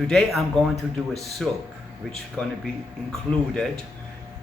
Today I'm going to do a soup which is going to be included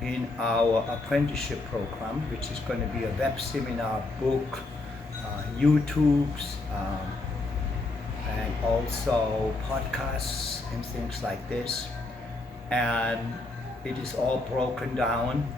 in our apprenticeship program, which is going to be a web seminar, book, YouTubes, and also podcasts and things like this. And it is all broken down.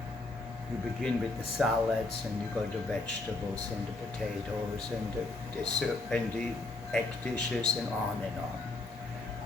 You begin with the salads, and you go to vegetables and the potatoes and the egg dishes and on and on.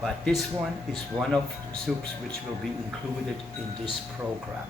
But this one is one of the soups which will be included in this program.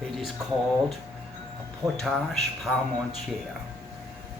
It is called a Potage Parmentier.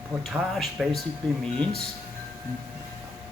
Potage basically means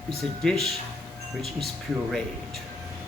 it's a dish which is pureed.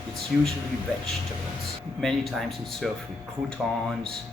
It's usually vegetables. Many times it's served with croutons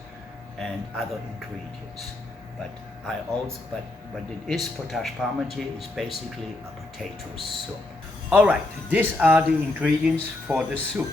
and other ingredients. But what it is, Potage Parmentier is basically a potato soup. All right, these are the ingredients for the soup.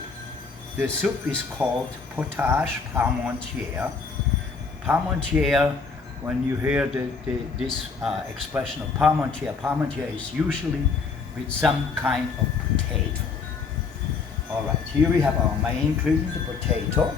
The soup is called Potage Parmentier. Parmentier, when you hear this expression of Parmentier is usually with some kind of potato. All right, here we have our main ingredient, the potato,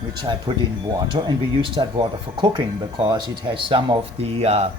which I put in water, and we use that water for cooking because it has some of the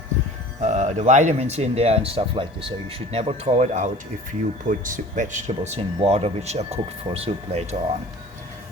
vitamins in there and stuff like this. So you should never throw it out if you put vegetables in water which are cooked for soup later on.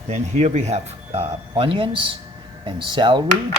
Then here we have onions and celery.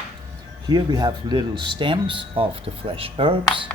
Here we have little stems of the fresh herbs.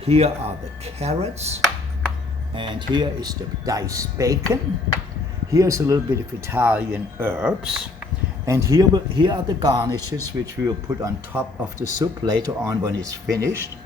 Here are the carrots. And here is the diced bacon. Here's a little bit of Italian herbs. And here are the garnishes which we will put on top of the soup later on when it's finished.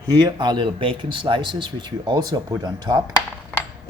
Here are little bacon slices which we also put on top.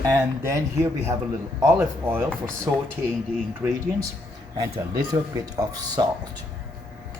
And then here we have a little olive oil for sauteing the ingredients and a little bit of salt.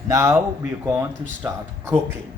Now we're going to start cooking.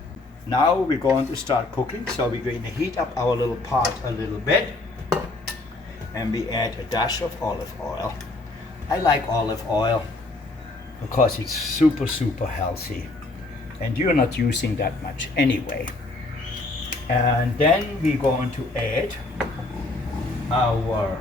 So we're going to heat up our little pot a little bit. And we add a dash of olive oil. I like olive oil because it's super healthy, and you're not using that much anyway. And then we're going to add our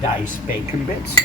diced bacon bits.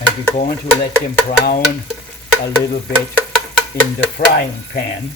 And we're going to let them brown a little bit in the frying pan.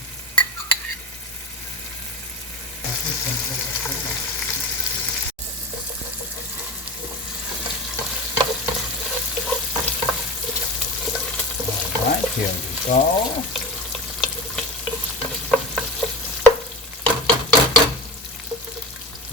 All right, here we go.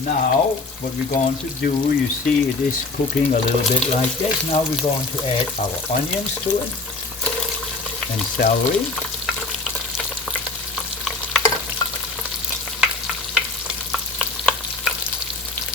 Now, what we're going to do, you see it is cooking a little bit like this. Now we're going to add our onions to it and celery.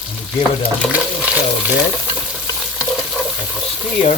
And we give it a little bit of a stir.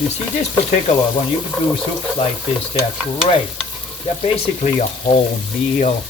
You see, this particular, when you do soups like this, they're great. They're basically a whole meal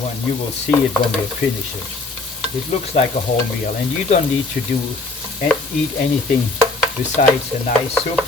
when you will see it when we finish it. It looks like a whole meal, and you don't need to eat anything besides a nice soup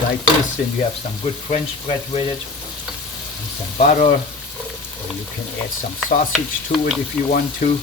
like this, and you have some good French bread with it and some butter, or you can add some sausage to it if you want to,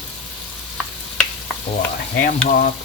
or a ham hock,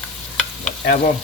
whatever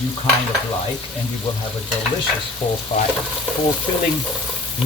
you kind of like, and you will have a delicious, fulfilling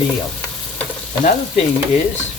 meal. Another thing is,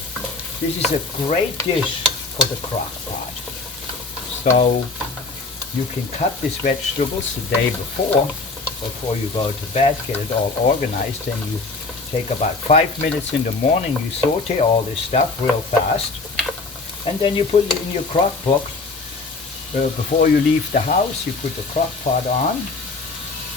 this is a great dish for the crock pot. So you can cut these vegetables the day before you go to bed, get it all organized, and you take about 5 minutes in the morning, you saute all this stuff real fast, and then you put it in your crock pot. Before you leave the house, you put the crock pot on,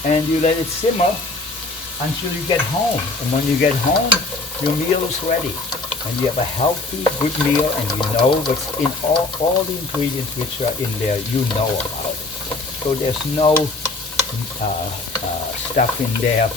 and you let it simmer until you get home. And when you get home, your meal is ready. And you have a healthy, good meal, and you know what's in all the ingredients which are in there, you know about it. So there's no stuff in there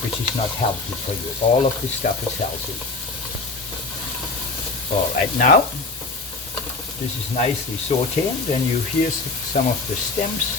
which is not healthy for you. All of this stuff is healthy. All right, now, this is nicely sauteed. Then you hear some of the stems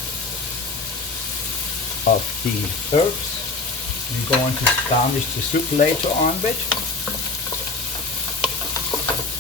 of the herbs We're going to garnish the soup later on with.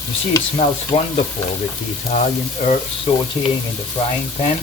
You see, it smells wonderful with the Italian herbs sauteing in the frying pan.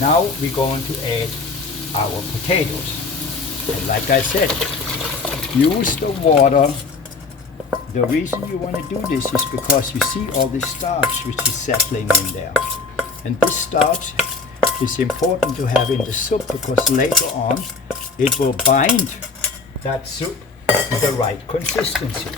Now we're going to add our potatoes. And like I said, use the water. The reason you want to do this is because you see all this starch which is settling in there. And this starch is important to have in the soup because later on it will bind that soup to the right consistency.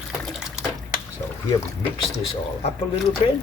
So here we mix this all up a little bit.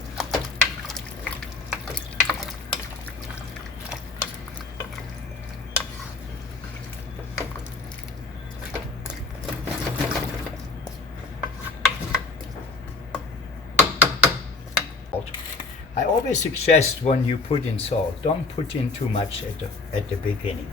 I always suggest when you put in salt, don't put in too much at the beginning.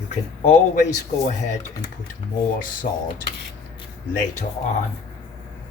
You can always go ahead and put more salt later on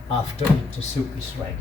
after the soup is ready.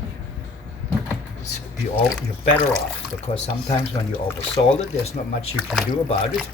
You're better off because sometimes when you oversalt it, there's not much you can do about it.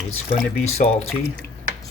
It's going to be salty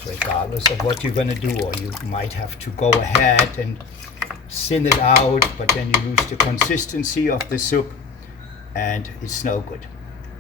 regardless of what you're going to do, or you might have to go ahead and thin it out, but then you lose the consistency of the soup and it's no good.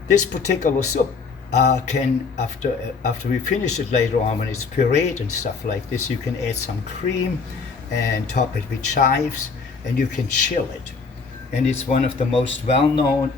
This particular soup can, after we finish it later on, when it's pureed and stuff like this, you can add some cream and top it with chives, and you can chill it. And it's one of the most well-known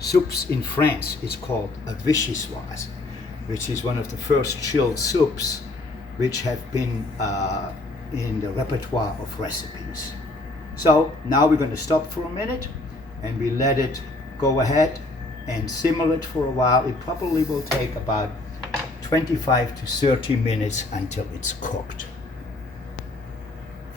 soups in France. It's called a vichyssoise, which is one of the first chilled soups which have been in the repertoire of recipes. So now we're going to stop for a minute and we let it go ahead and simmer it for a while. It probably will take about 25 to 30 minutes until it's cooked.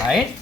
Right.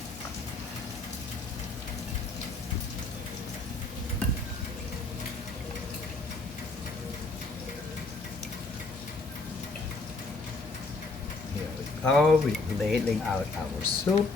Here we go, we're ladling out our soup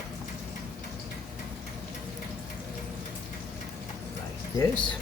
like this.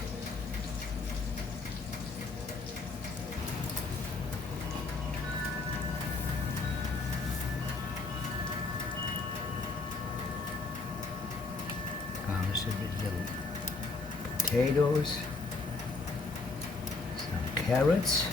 Garnish it with little potatoes, some carrots,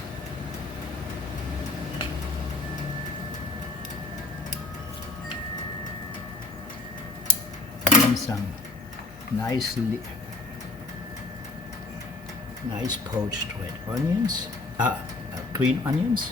and then some nice poached red onions, green onions.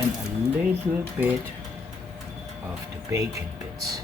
And a little bit of the bacon bits.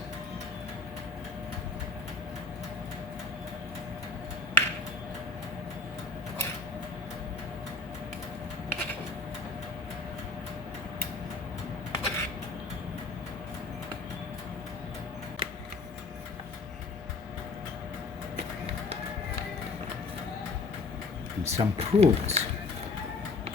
And some prunes.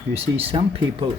You see, some people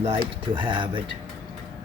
like to have it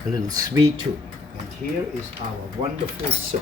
a little sweet too. And here is our wonderful soup.